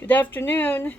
Good afternoon.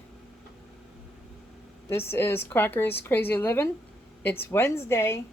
This is Crocker's Crazy Living. It's Wednesday,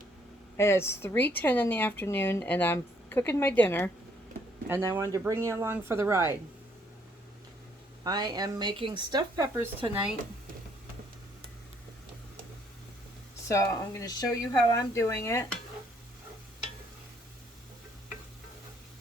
and it's 3:10 in the afternoon, and I'm cooking my dinner, and I wanted to bring you along for the ride. I am making stuffed peppers tonight, so I'm going to show you how I'm doing it.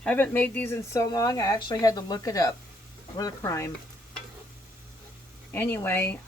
Haven't made these in so long, I actually had to look it up. What a crime. Anyway,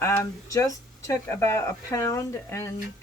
just took about a pound and a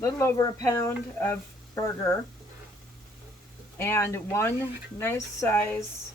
little over a pound of burger and one nice size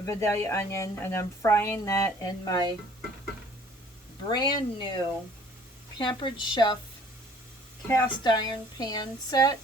Vidalia onion, and I'm frying that in my brand new Pampered Chef cast iron pan set.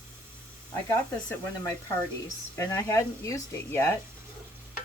I got this at one of my parties and I hadn't used it yet,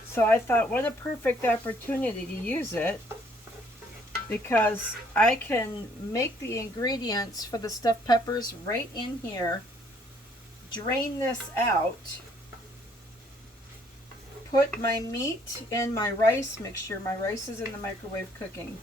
so I thought what a perfect opportunity to use it, because I can make the ingredients for the stuffed peppers right in here, drain this out, put my meat and my rice mixture, my rice is in the microwave cooking,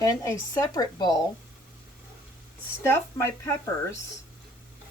in a separate bowl, stuff my peppers,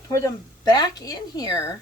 put them back in here,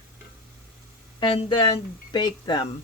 and then bake them.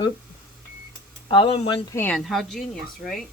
Oop. All in one pan. How genius, right?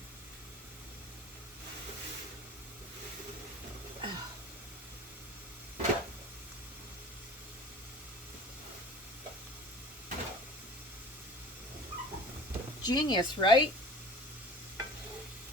Genius, right?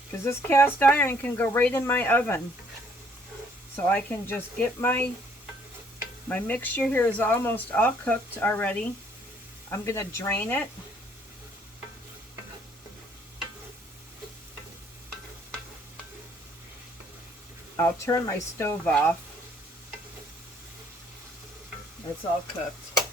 Because this cast iron can go right in my oven. So I can just get my mixture here is almost all cooked already. I'm going to drain it. I'll turn my stove off. It's all cooked.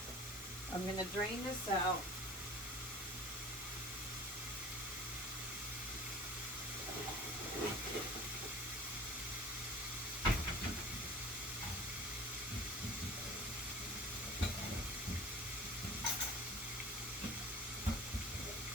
I'm going to drain this out.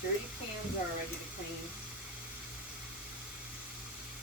Dirty pans are ready to clean.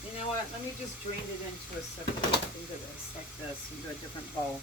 You know what? Let me just drain it into a separate, into this, like this, into a different bowl.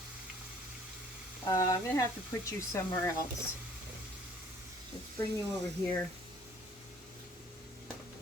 I'm going to have to put you somewhere else. Let's bring you over here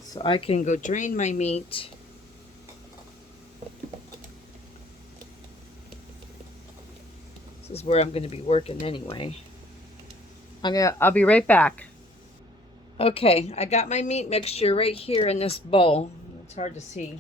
so I can go drain my meat. This is where I'm going to be working anyway. I'll be right back. Okay, I got my meat mixture right here in this bowl. It's hard to see.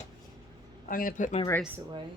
I'm going to put my rice away.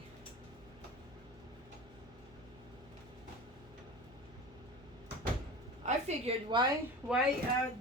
I figured why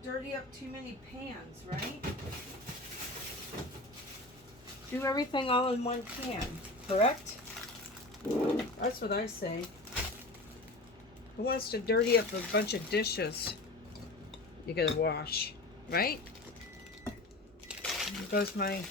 dirty up too many pans, right? Do everything all in one pan, correct? That's what I say. Who wants to dirty up a bunch of dishes you gotta wash, right? Here goes my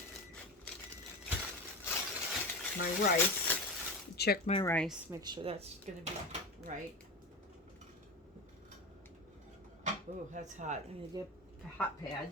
rice. Check my rice, make sure that's gonna be right. Oh, that's hot. I'm gonna get a hot pad.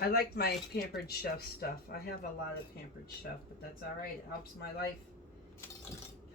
I like my Pampered Chef stuff. I have a lot of Pampered Chef, but that's all right. It helps my life.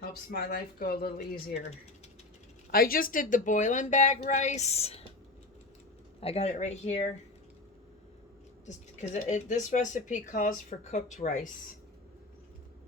Helps my life go a little easier. I just did the boiling bag rice. I got it right here. Just because this recipe calls for cooked rice.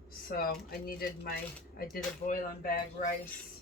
So I did a boiling bag rice.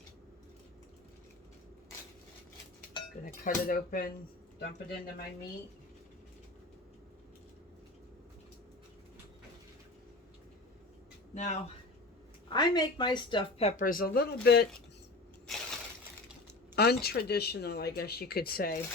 Just gonna cut it open, dump it into my meat. Now, I make my stuffed peppers a little bit untraditional, I guess you could say.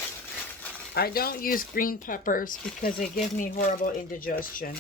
I don't use green peppers because they give me horrible indigestion.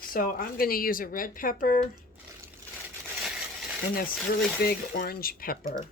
So I'm going to use a red pepper and this really big orange pepper.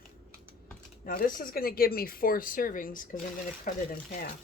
Now this is going to give me 4 servings because I'm going to cut it in half.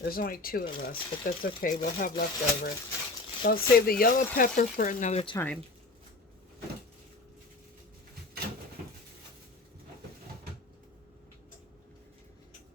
There's only 2 of us, but that's okay. We'll have leftovers. So I'll save the yellow pepper for another time.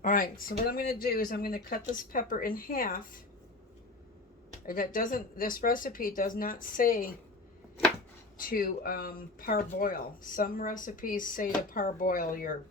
Alright, so what I'm going to do is I'm going to cut this pepper in half. And that doesn't, this recipe does not say to parboil. Some recipes say to parboil your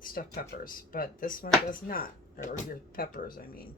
stuffed peppers, but this one does not. Or your peppers, I mean.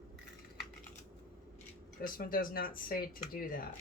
This one does not say to do that.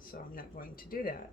So I'm not going to do that.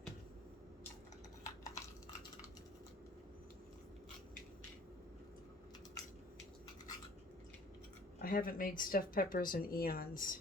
I haven't made stuffed peppers in eons.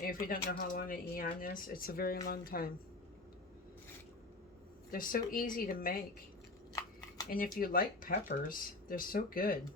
And if you don't know how long an eon is, it's a very long time. They're so easy to make. And if you like peppers, they're so good.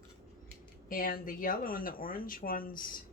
And the yellow and the orange ones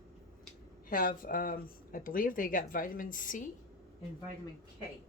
have, I believe they got vitamin C and vitamin K.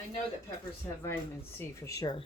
I know that peppers have vitamin C for sure.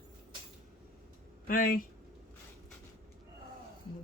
I'm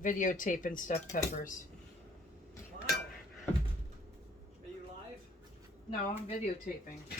videotaping stuffed peppers. Wow. Are you live? No, I'm videotaping. Are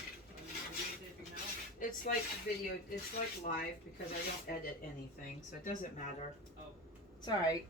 you videotaping now? It's like video, it's like live because I don't edit anything, so it doesn't matter. Oh. It's alright.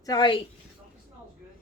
It's alright. Something smells good.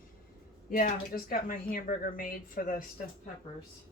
Yeah, I just got my hamburger made for the stuffed peppers.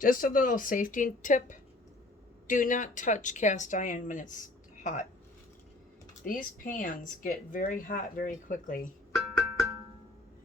Just a little safety tip. Do not touch cast iron when it's hot. These pans get very hot very quickly.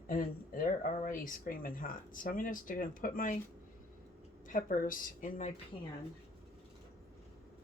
And they're already screaming hot. So I'm just going to put my peppers in my pan.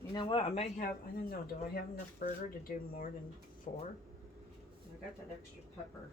You know what? I might have, I don't know, do I have enough burger to do more than 4? I got that extra pepper.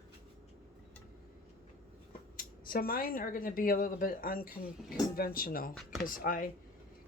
So mine are going to be a little bit unconventional because I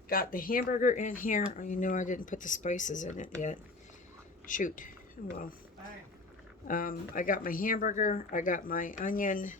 got the hamburger in here. Oh, you know I didn't put the spices in it yet. Shoot. Well, I got my hamburger. I got my onion.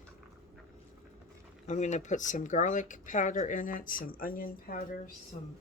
I'm going to put some garlic powder in it, some onion powder, some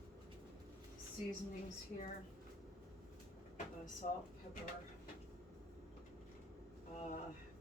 seasonings here. Salt, pepper,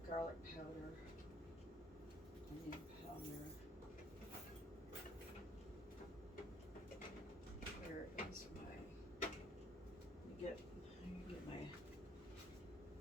garlic powder. Onion powder. Where is my?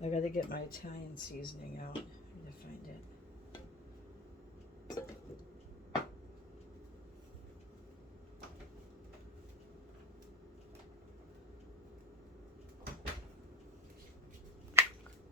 I gotta get my Italian seasoning out. I need to find it.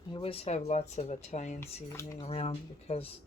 I always have lots of Italian seasoning around because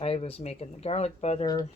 I was making the garlic butter.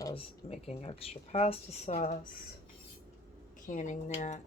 I was making extra pasta sauce, canning that.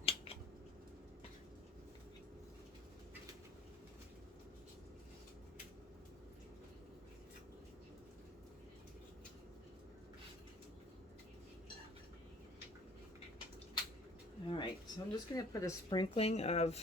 Alright, so I'm just going to put a sprinkling of,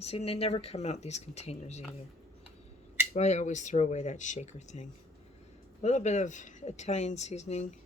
see, they never come out these containers either. That's why I always throw away that shaker thing. A little bit of Italian seasoning.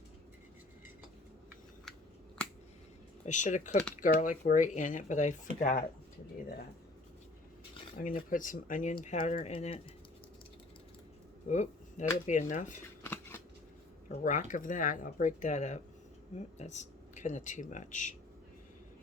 I should have cooked garlic right in it, but I forgot to do that. I'm going to put some onion powder in it. Oop, that'll be enough. A rock of that. I'll break that up. Oop, that's kind of too much.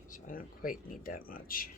So I don't quite need that much.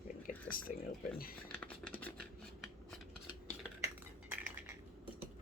I'm going to get this thing open.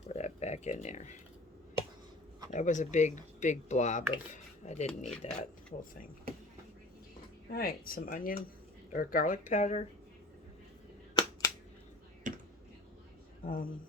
Pour that back in there. That was a big blob of, I didn't need that whole thing. Alright, some onion or garlic powder. I'm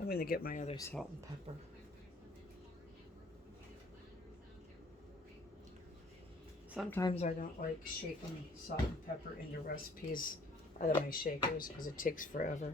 going to get my other salt and pepper. Sometimes I don't like shaking salt and pepper into recipes out of my shakers because it takes forever.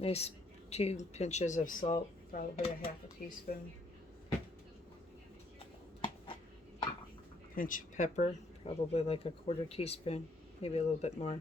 Nice 2 pinches of salt, probably a half a teaspoon. Pinch of pepper, probably like a quarter teaspoon, maybe a little bit more.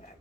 Back.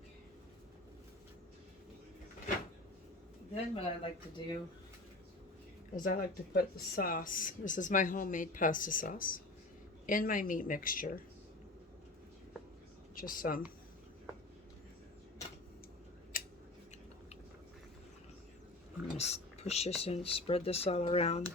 Then what I like to do is I like to put the sauce, this is my homemade pasta sauce, in my meat mixture. Just some. I'm going to push this in, spread this all around.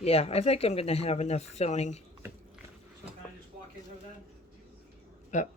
Yeah, I think I'm going to have enough filling. So can I just walk in there then? Up.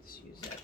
Let's use that.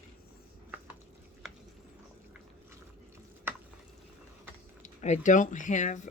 I don't have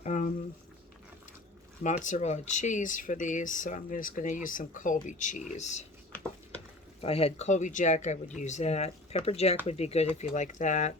mozzarella cheese for these, so I'm just going to use some Colby cheese. If I had Colby Jack, I would use that. Pepper Jack would be good if you like that.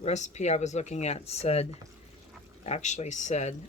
Recipe I was looking at actually said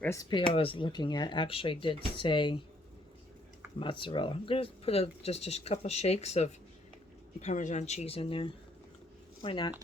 recipe I was looking at actually did say mozzarella. I'm going to put just a couple shakes of Parmesan cheese in there. Why not?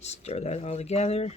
Stir that all together.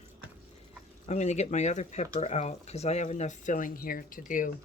I'm going to get my other pepper out because I have enough filling here to do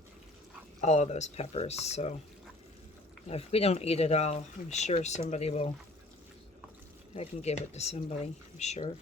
all of those peppers. So if we don't eat it all, I'm sure somebody will. I can give it to somebody, I'm sure.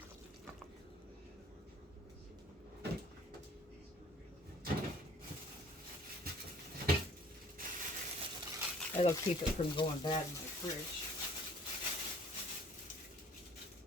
That'll keep it from going bad in my fridge.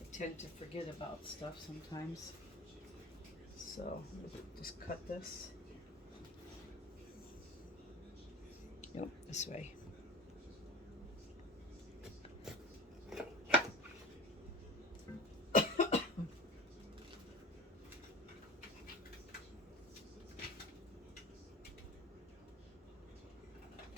I tend to forget about stuff sometimes. So just cut this. Nope, this way.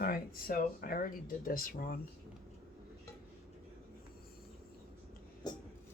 Alright, so I already did this wrong.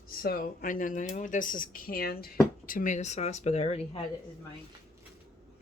So I know this is canned tomato sauce, but I already had it in my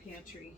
pantry.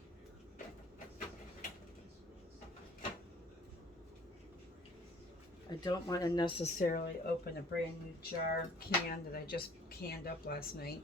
I don't want to necessarily open a brand new jar can that I just canned up last night.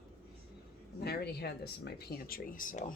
And I already had this in my pantry, so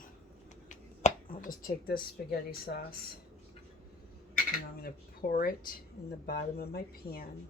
I'll just take this spaghetti sauce and I'm going to pour it in the bottom of my pan.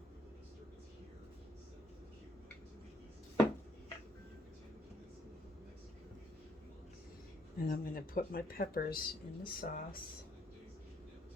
And I'm going to put my peppers in the sauce,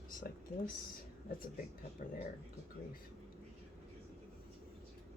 just like this. That's a big pepper there, good grief.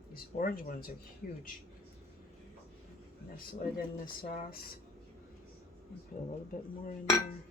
These orange ones are huge. Nestle it in the sauce. And put a little bit more in there.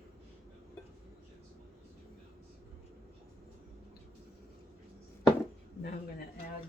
Now I'm going to add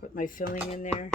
put my filling in there.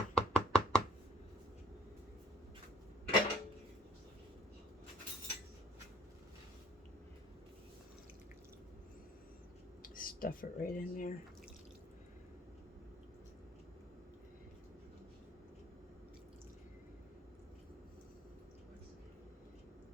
Stuff it right in there.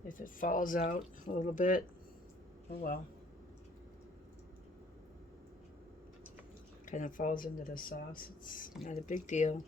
If it falls out a little bit, oh well. Kind of falls into the sauce. It's not a big deal.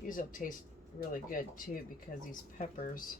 These will taste really good too because these peppers,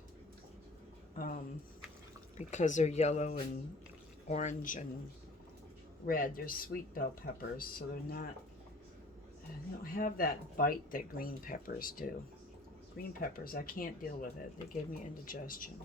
because they're yellow and orange and red, they're sweet bell peppers, so they don't have that bite that green peppers do. green peppers. I can't deal with it. They give me indigestion.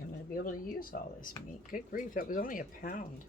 I'm going to be able to use all this meat. Good grief, that was only a pound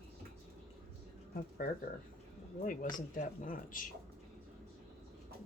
of burger. It really wasn't that much.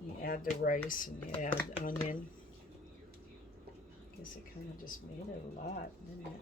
You add the rice and you add onion. I guess it kind of just made it a lot, didn't it?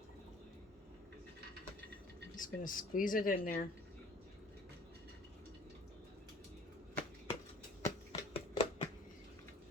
I'm just going to squeeze it in there.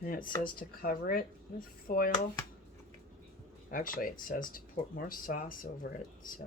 And it says to cover it with foil. Actually, it says to pour more sauce over it, so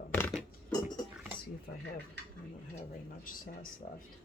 let's see if I don't have very much sauce left.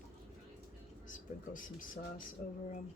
Sprinkle some sauce over them.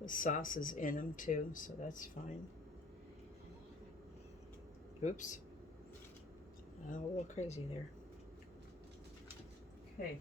The sauce is in them too, so that's fine. Oops. A little crazy there. Okay.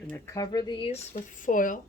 I'm going to cover these with foil.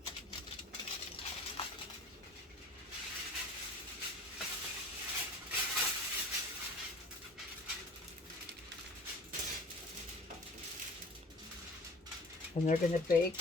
And they're going to bake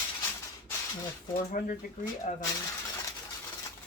in a 400-degree oven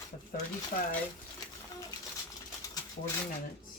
for 35 to 40 minutes.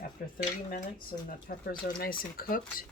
After 30 minutes and the peppers are nice and cooked,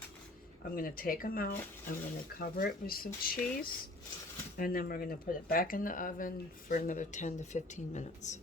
I'm going to take them out. I'm going to cover it with some cheese, and then we're going to put it back in the oven for another 10 to 15 minutes.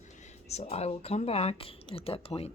So I will come back at that point.